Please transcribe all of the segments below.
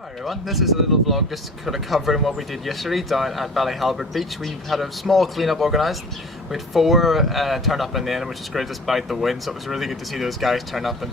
Hi everyone, this is a little vlog just kind of covering what we did yesterday down at Ballyhalbert beach. We had a small clean-up organised. We had four turn up in the end, which is great despite the wind, so it was really good to see those guys turn up and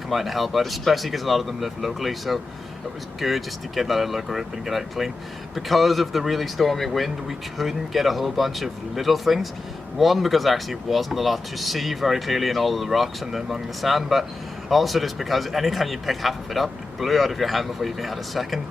come out and help out, especially because a lot of them live locally, so it was good just to get that little group and get out clean. Because of the really stormy wind, we couldn't get a whole bunch of little things. One, because there actually wasn't a lot to see very clearly in all of the rocks and among the sand, but also just because anytime you picked half of it up, it blew out of your hand before you even had a second.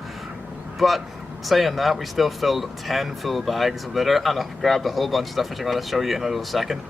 But saying that, we still filled 10 full bags of litter, and I've grabbed a whole bunch of stuff which I'm going to show you in a little second.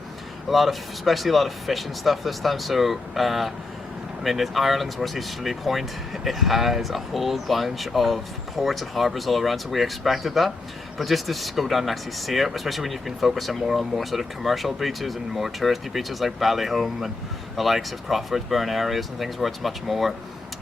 Especially a lot of fishing stuff this time. So I mean, it's Ireland's most easterly point. It has a whole bunch of ports and harbours all around, so we expected that. But just to go down and actually see it, especially when you've been focusing more on more sort of commercial beaches and more touristy beaches like Ballyholme and the likes of Crawfordsburn areas and things where it's much more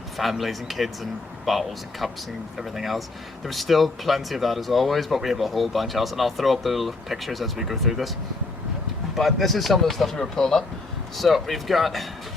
families and kids and bottles and cups and everything else. There's still plenty of that as always, but we have a whole bunch else, and I'll throw up the little pictures as we go through this. But this is some of the stuff we were pulling up. So we've got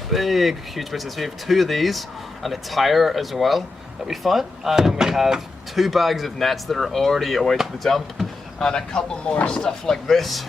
big, huge bits. We have two of these and a tire as well that we found, and we have 2 bags of nets that are already away to the dump, and a couple more stuff like this,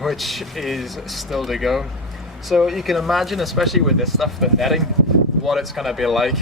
which is still to go. So you can imagine, especially with this stuff, the netting, what it's going to be like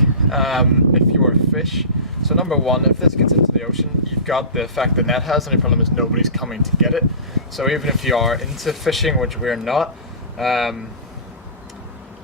if you were fish. So number one, if this gets into the ocean, you've got the effect the net has, and the problem is nobody's coming to get it. So even if you are into fishing, which we're not,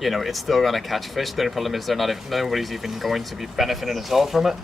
you know, it's still going to catch fish. The only problem is nobody's even going to be benefiting at all from it.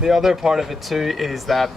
The other part of it too is that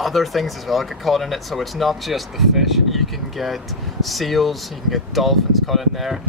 other things as well get caught in it, so it's not just the fish. You can get seals, you can get dolphins caught in there,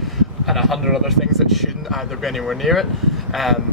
and 100 other things that shouldn't either be anywhere near it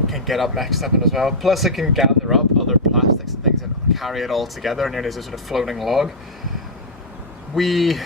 can get up mixed up in as well. Plus it can gather up other plastics and things and carry it all together nearly as a sort of floating log. We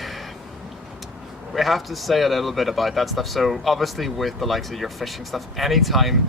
have to say a little bit about that stuff. So obviously with the likes of your fishing stuff, anytime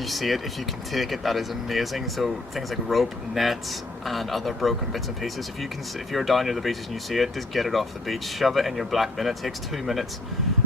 you see it, if you can take it, that is amazing. So things like rope, nets, and other broken bits and pieces, if you're down near the beaches and you see it, just get it off the beach, shove it in your black bin. It takes 2 minutes,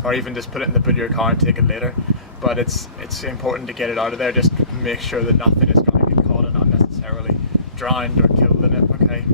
or even just put it in the boot of your car and take it later. But it's important to get it out of there. Just make sure that nothing is going to get caught and unnecessarily drowned or killed in it. Okay.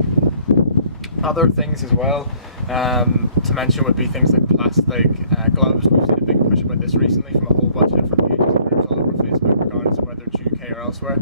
Other things as well to mention would be things like plastic gloves. We've seen a big push about this recently from a whole bunch of different pages and groups all over Facebook, regardless of whether it's UK or elsewhere.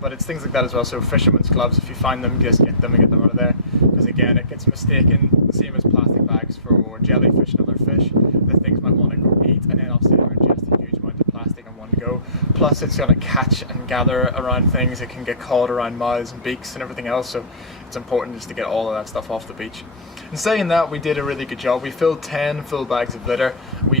But it's things like that as well. So fishermen's gloves, if you find them, just get them and get them out of there. Because again, it gets mistaken, the same as plastic bags for jellyfish and other fish, that things might want to go eat, and then obviously they're ingesting a huge amount of plastic in one go. Plus it's going to catch and gather around things. It can get caught around mouths and beaks and everything else. So it's important just to get all of that stuff off the beach. In saying that, we did a really good job. We filled 10 full bags of litter. We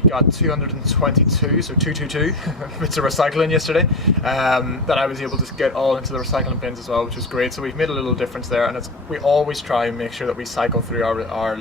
got 222, so 222 bits of recycling yesterday that I was able to get all into the recycling bins as well, which was great. So we've made a little difference there, and we always try and make sure that we cycle through our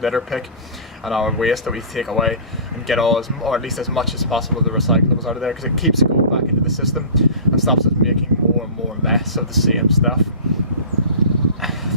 litter pick and our waste that we take away and get or at least as much as possible of the recyclables out of there, because it keeps it going back into the system and stops us making more and more mess of the same stuff.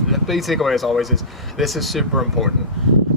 The big takeaway as always is this is super important,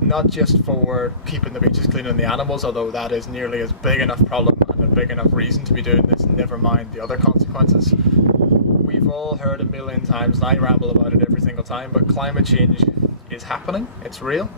not just for keeping the beaches clean and the animals, although that is nearly as big enough problem and a big enough reason to be doing this, never mind the other consequences. We've all heard a million times, and I ramble about it every single time, but climate change is happening, it's real,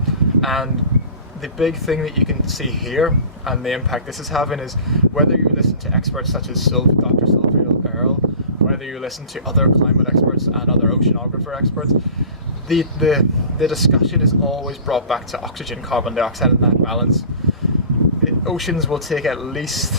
and the big thing that you can see here and the impact this is having is whether you listen to experts such as Dr. Sylvia Earle, whether you listen to other climate experts and other oceanographer experts, the discussion is always brought back to oxygen, carbon dioxide, and that balance. The oceans will take at least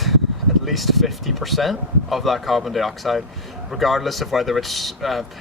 50% of that carbon dioxide, regardless of whether it's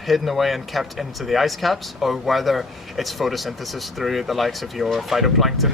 hidden away and kept into the ice caps or whether it's photosynthesis through the likes of your phytoplankton,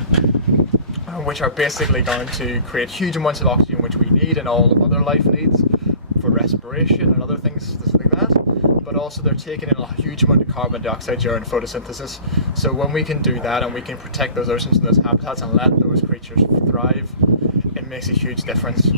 which are basically going to create huge amounts of oxygen, which we need and all of other life needs for respiration and other things like that. But also they're taking in a huge amount of carbon dioxide during photosynthesis. So when we can do that and we can protect those oceans and those habitats and let those creatures thrive, it makes a huge difference.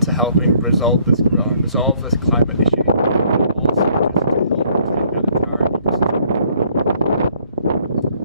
To helping resolve this climate issue, but also just to help protect that entire ecosystem.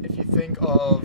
If you think of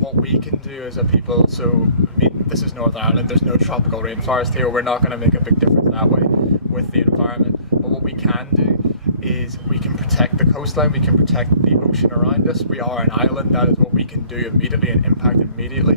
what we can do as a people, so I mean, this is Northern Ireland, there's no tropical rainforest here, we're not going to make a big difference that way with the environment. but what we can do is we can protect the coastline, we can protect the ocean around us. We are an island, that is what we can do immediately and impact immediately,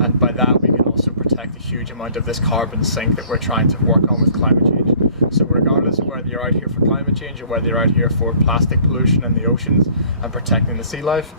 and by that we can also protect a huge amount of this carbon sink that we're trying to work on with climate change. So regardless of whether you're out here for climate change or whether you're out here for plastic pollution in the oceans and protecting the sea life,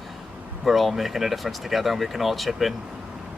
we're all making a difference together and we can all chip in.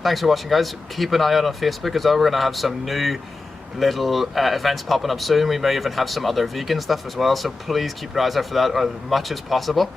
Thanks for watching, guys. Keep an eye out on Facebook as well. We're going to have some new little events popping up soon. We may even have some other vegan stuff as well, so please keep your eyes out for that as much as possible.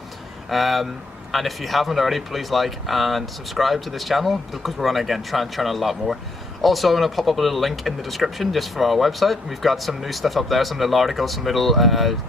And if you haven't already, please like and subscribe to this channel, because we're going to again try and churn out a lot more. Also, I'm going to pop up a little link in the description just for our website. We've got some new stuff up there, some little articles, some little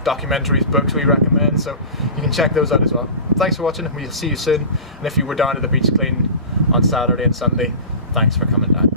documentaries, books we recommend, so you can check those out as well. Thanks for watching, we'll see you soon. And if you were down at the beach clean on Saturday and Sunday, thanks for coming down.